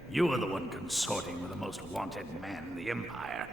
You are the one consorting with the most wanted man in the Empire.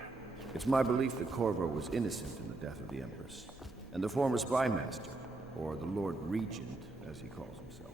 It's my belief that Corvo was innocent in the death of the Empress, and the former spy master, or the Lord Regent, as he calls himself.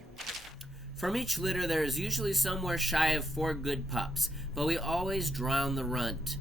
From each litter, there is usually somewhere shy of 4 good pups, but we always drown the runt.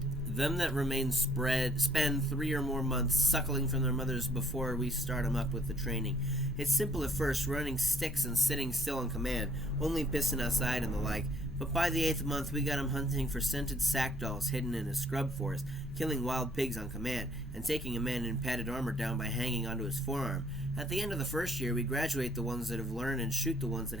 Them that remain spend 3 or more months suckling from their mothers before we start them up with the training. It's simple at first, running sticks and sitting still on command, only pissing outside and the like, but by the 8th month we got them hunting for scented sack dolls hidden in a scrub forest, killing wild pigs on command, and taking a man in padded armor down by hanging onto his forearm. At the end of the first year, we graduate the ones that have learned and shoot the ones that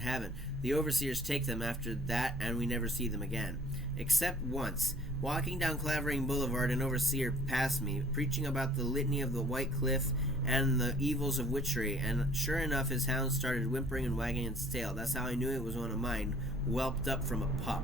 haven't. The overseers take them after that, and we never see them again. Except once. Walking down Clavering Boulevard, an overseer passed me, preaching about the litany of the White Cliff and the evils of witchery, and sure enough, his hound started whimpering and wagging its tail. That's how I knew it was one of mine, whelped up from a pup.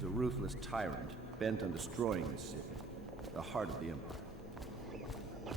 The ruthless tyrant, bent on destroying the city, the heart of the Empire.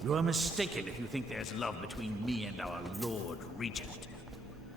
You are mistaken if you think there's love between me and our Lord Regent.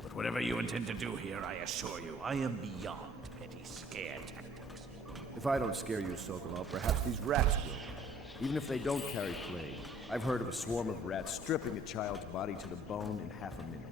But whatever you intend to do here, I assure you, I am beyond petty scare tactics. If I don't scare you, Sokolov, perhaps these rats will. Even if they don't carry plague, I've heard of a swarm of rats stripping a child's body to the bone in half a minute.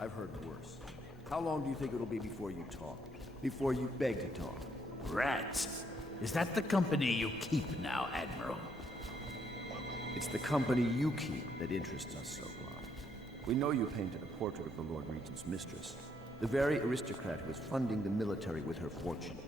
I've heard worse. How long do you think it'll be before you talk? Before you beg to talk? Rats? Is that the company you keep now, Admiral? It's the company you keep that interests us, Sokolov. We know you painted a portrait of the Lord Regent's mistress, the very aristocrat who is funding the military with her fortune.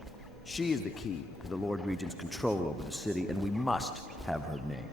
She is the key to the Lord Regent's control over the city, and we must have her name.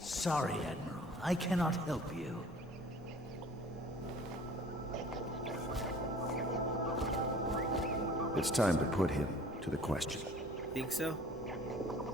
Sorry, Admiral. I cannot help you. It's time to put him to the question. Think so?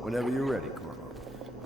Whenever you're ready, Corvo.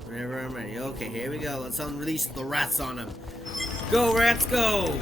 Whenever I'm ready. Okay, here we go. Let's unleash the rats on him. Go, rats, go!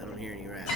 I don't hear any rats.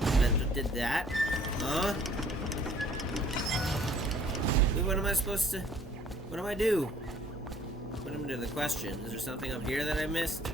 That did that? Huh? Wait, what am I supposed to... What do I do? Put him to the question. Is there something up here that I missed?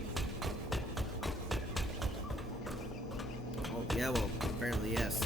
Oh, yeah, well, apparently yes.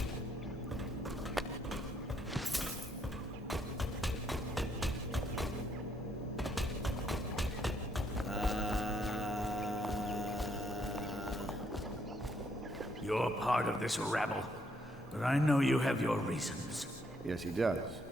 You're part of this rabble, but I know you have your reasons. Yes, he does.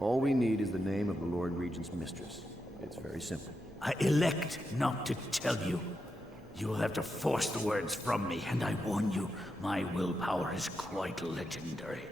All we need is the name of the Lord Regent's mistress. It's very simple. I elect not to tell you. You will have to force the words from me, and I warn you, my willpower is quite legendary.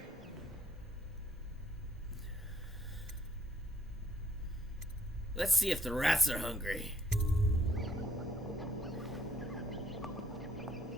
Let's see if the rats are hungry.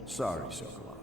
Sorry, Sokolov.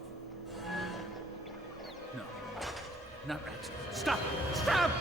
No, not rats. Stop! Stop!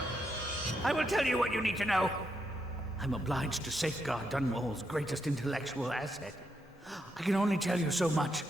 I will tell you what you need to know. I'm obliged to safeguard Dunwall's greatest intellectual asset. I can only tell you so much.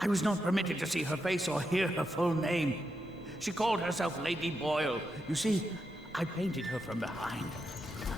I was not permitted to see her face or hear her full name. She called herself Lady Boyle. You see, I painted her from behind.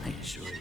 I assure you,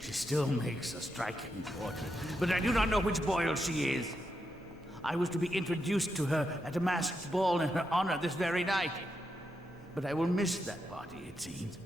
she still makes a striking portrait, but I do not know which Boyle she is. I was to be introduced to her at a masked ball in her honor this very night. But I will miss that party, it seems.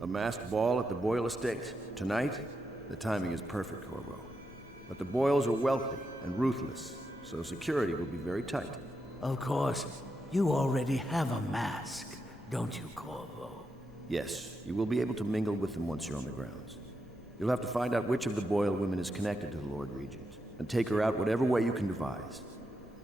A masked ball at the Boyle estate. Tonight? The timing is perfect, Corvo. But the Boyles are wealthy and ruthless, so security will be very tight. Of course. You already have a mask, don't you, Corvo? Yes, you will be able to mingle with them once you're on the grounds. You'll have to find out which of the Boyle women is connected to the Lord Regent, and take her out whatever way you can devise.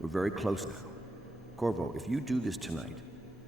We're very close now. Corvo, if you do this tonight,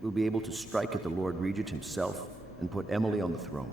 we'll be able to strike at the Lord Regent himself and put Emily on the throne.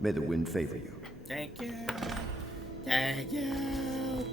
May the wind favor you. Thank you. Thank you.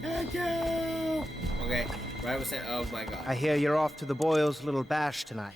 Thank you. Okay, right was saying, oh my god. I hear you're off to the Boyles' little bash tonight.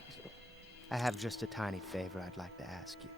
I have just a tiny favor I'd like to ask you.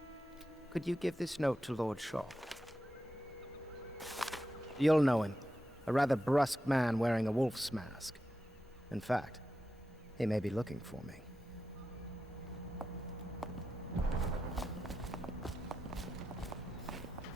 Could you give this note to Lord Shaw? You'll know him. A rather brusque man wearing a wolf's mask. In fact, he may be looking for me.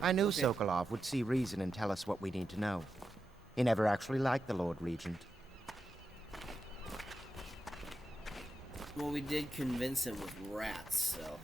I knew Sokolov would see reason and tell us what we need to know. He never actually liked the Lord Regent. Well, we did convince him with rats, so.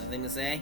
Nothing to say?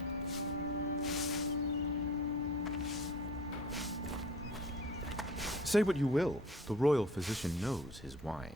Say what you will. The royal physician knows his wines.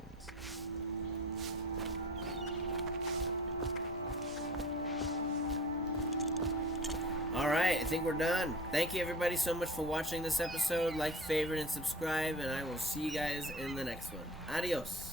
Alright, I think we're done. Thank you everybody so much for watching this episode. Like, favorite, and subscribe, and I will see you guys in the next one. Adios.